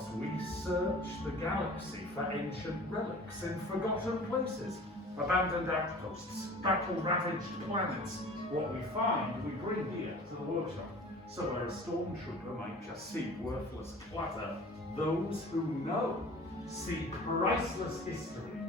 because we search the galaxy for ancient relics in forgotten places, abandoned outposts, battle-ravaged planets. What we find, we bring here to the workshop. So where a stormtrooper might just see worthless clutter, those who know see priceless history.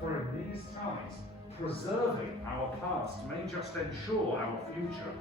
For in these times, preserving our past may just ensure our future.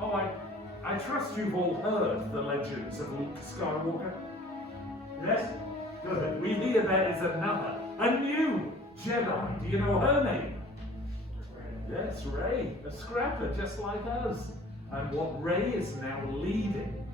Oh, I trust you've all heard the legends of Luke Skywalker. Yes? Good. We hear there is another, a new Jedi. Do you know her name? Yes, Rey, a scrapper just like us. And what Rey is now leading,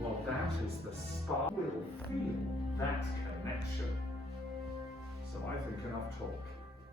well, that is the spark. We'll feel that connection. So I think enough talk.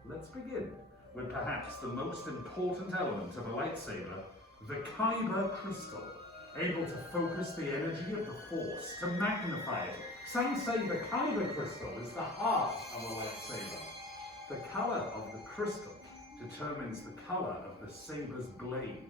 Let's begin with perhaps the most important element of a lightsaber, the kyber crystal, able to focus the energy of the Force, to magnify it. Some say the kyber crystal is the heart of a lightsaber. The color of the crystal determines the color of the saber's blade.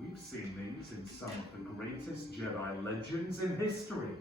We've seen these in some of the greatest Jedi legends in history.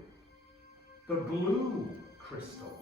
The blue crystal,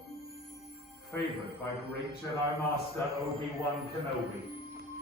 favored by great Jedi Master Obi-Wan Kenobi,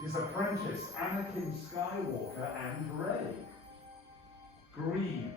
his apprentice Anakin Skywalker and Rey. Green,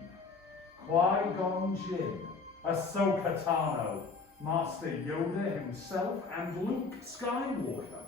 Qui-Gon Jinn, Ahsoka Tano, Master Yoda himself, and Luke Skywalker.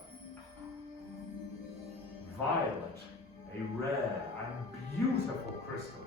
Violet, a rare and beautiful crystal,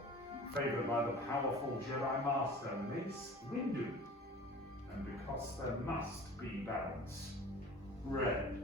favored by the powerful Jedi Master Mace Windu. And because there must be balance, red,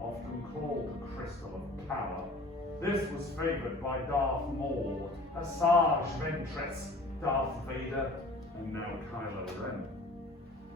often called the crystal of power, this was favored by Darth Maul, Asajj Ventress, Darth Vader, and now Kylo Ren.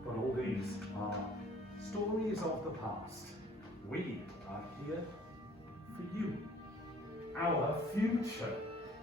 But all these are stories of the past. We are here for you, our future.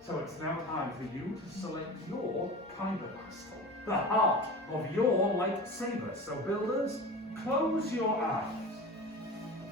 So it's now time for you to select your kyber crystal, the heart of your lightsaber. So builders, close your eyes.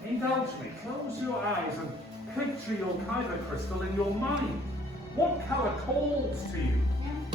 Indulge me, close your eyes and picture your kyber crystal in your mind. What color calls to you?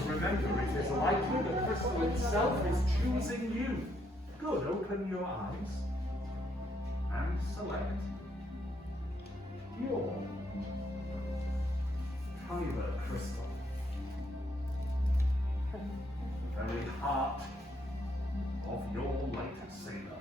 Remember, it is likely the crystal itself is choosing you. Good, open your eyes and select your kyber crystal. The very heart of your lightsaber.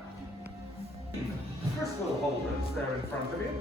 Crystal holders there in front of you.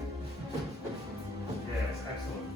Yes, excellent.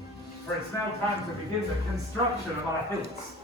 For it's now time to begin the construction of our hilts.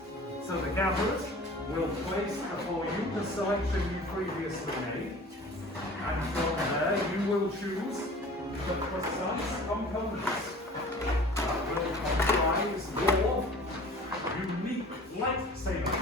So the gatherers will place before you the selection you previously made. And from there you will choose the precise components that will comprise your unique lightsaber.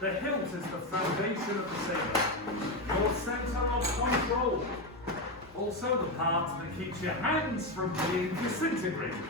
The hilt is the foundation of the saber, your center of control. Also the part that keeps your hands from being disintegrated.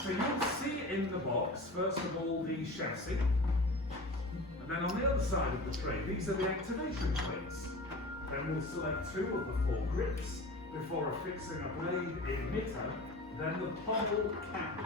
So you'll see in the box, first of all, the chassis. And then on the other side of the tray, these are the activation plates. Then we'll select 2 of the 4 grips before affixing a blade emitter, then the pommel cap.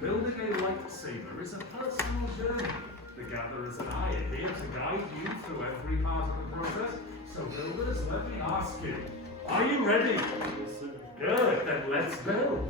Building a lightsaber is a personal journey. The gatherers and I are here to guide you through every part of the process. So builders, let me ask you, are you ready? Yes, sir. Good, then let's build.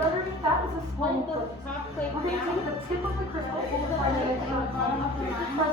Underneath that is a swing plate. We're going to take the tip of the crystal, press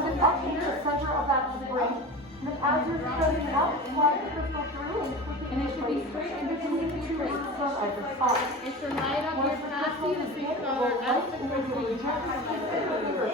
it up into the center of that spring. And then as you're pressing it up, slide the crystal through and it should be straight in between the 2 rings on either side. It should light up your chassis the same color as the crystal.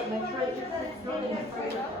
Make sure it sits straight up.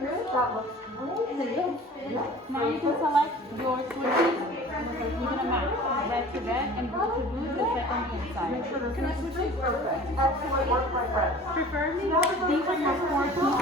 Good, that looks great. Yeah. Now you can select your switches. You're gonna match red to red and blue to blue, the second inside. Make sure the switch is perfect. Excellent work, my friend. Preferably, these are your 4 pieces.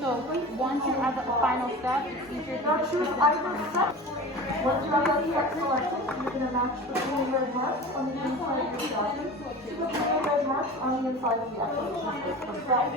So once you're at the final step, it's easier to Now just choose flip either set. Once you have that set selected, you're going to match the 2 red marks on the inside of the chassis to the 2 red marks on the inside of the activation system.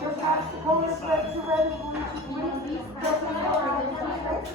Just ask the colors red to red and blue to blue. Doesn't matter which one it is.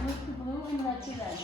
Blue to blue and red to red.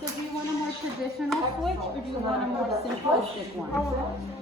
So do you want a more traditional switch or do you want a more simplistic one?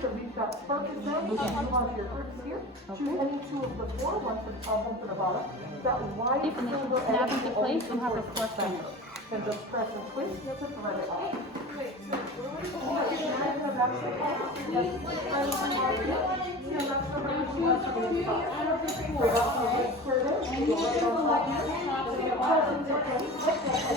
So we've got sparkles there, you want your grips here. Choose any two of the four, one for the top, one for the bottom. That wide Yep, and then single snap edge into place and have a flush finish. Then just press and twist, you have to thread it off.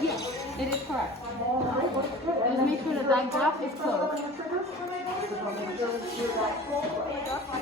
Yes, it is correct. Just make sure that gap is closed.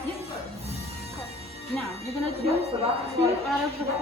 Yep. Now, you're going to choose 2 out of the 4.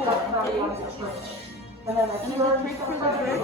And then the trick for the grip,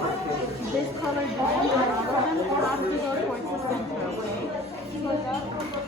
this colored band, have to go towards the center, okay?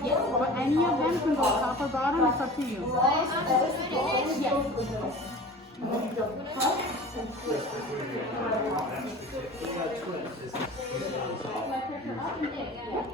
Yes, but any of them can go top or bottom, it's up to you. Yes.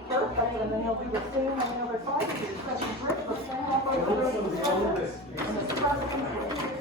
Perfect, and then you'll do the same on the other side. Second grip, the same off over the other. And then press and twist.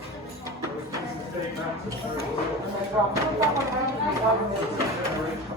And then drop that one down to the bottom.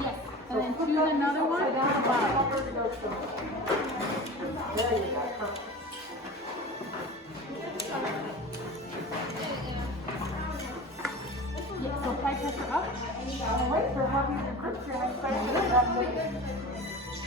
Yes, and then choose another one at the bottom. There you go, perfect. Yes, so apply pressure up. All right, so have you your grips here next time?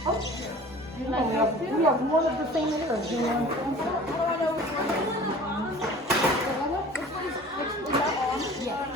Oh, You like those two? we have one of the same errors. You know? Yes.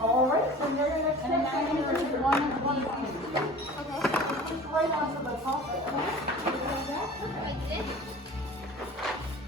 All right, so you're your next And then now you're going to choose one of these two. just right onto the top there.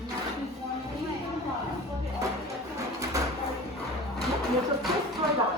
Now choose one of these on the bottom. You just twist right on.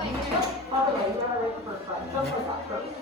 By the way, you're gonna make the first one. Just like that. Perfect.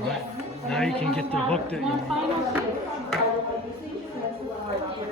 Alright, now you can get the hook that you One want. final shape.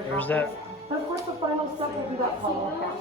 There's that. Of course, the final step will be that follow count.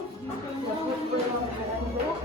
Just twist right on to the end there.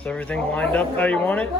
Is everything lined up how you want it? So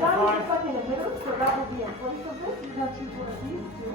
that will be like in the middle, so that will be in place of this. You have to choose one of these two.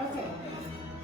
Okay.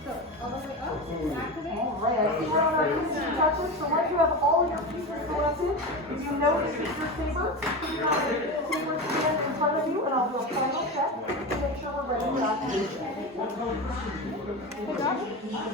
So, all the way up, activate. All right, I see we're on our pieces touches. So once you have all your pieces selected, if you notice your saber, put it on the saber stand in front of you, and I'll do a final check to make sure we're ready to activate.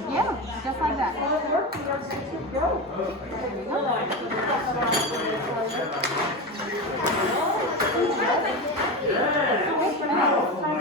Yeah, just like that. Over there, we are good to go. There we go.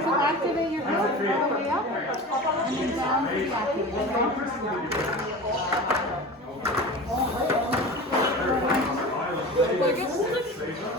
So activate your hook all the way up, and then down to the activate.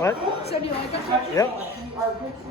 What? So do you like it? Yep. Are good to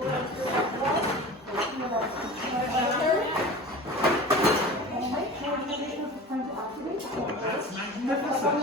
That's magnificent.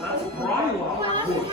That's Brylock wood.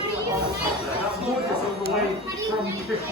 That wood is all the way from 50.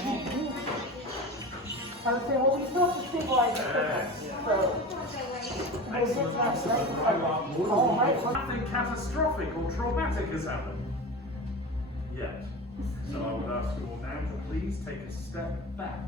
I would say, well, we still have to stabilize the thickness, so. Excellent, excellent. Brylock wood. All right, Nothing catastrophic or traumatic has happened. Yet. So I would ask you all now to please take a step back.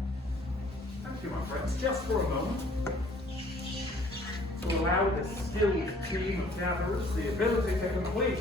Thank you, my friends, just for a moment. To allow this skilled team of gatherers the ability to complete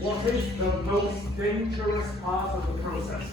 what is the most dangerous part of the process.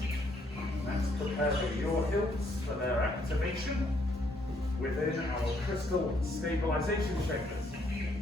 That's preparing your hilts for their activation within our crystal stabilization chambers.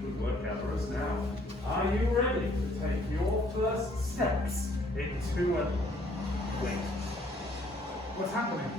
Good work, gatherers. Now, are you ready to take your first steps into a... Wait. What's happening?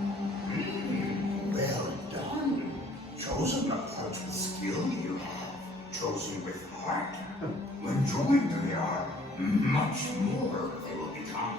Well done. Chosen without the skill you have. Chosen with heart. When joined, they are much more they will become.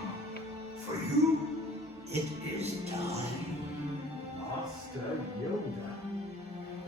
For you, it is time. Master Yoda.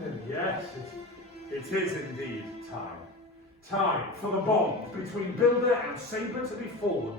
Then yes, It is indeed time. Time for the bond between Builder and Saber to be forged.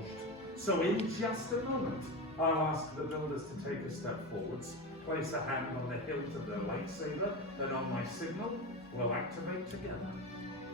So in just a moment, I'll ask the builders to take a step forwards, place a hand on the hilt of their lightsaber, and on my signal, we'll activate together.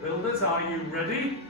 Builders, are you ready?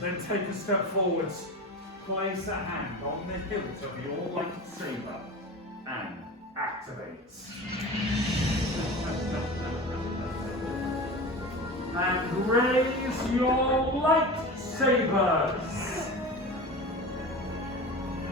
Then take a step forwards, place a hand on the hilt of your lightsaber, and activate. And raise your lightsabers.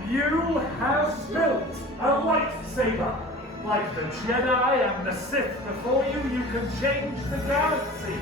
You have built a lightsaber. Like the Jedi and the Sith before you, you can change the galaxy.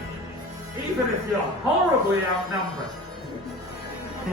Even if you're horribly outnumbered.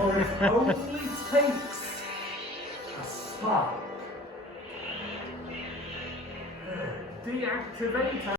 Or it only takes a spark. Deactivate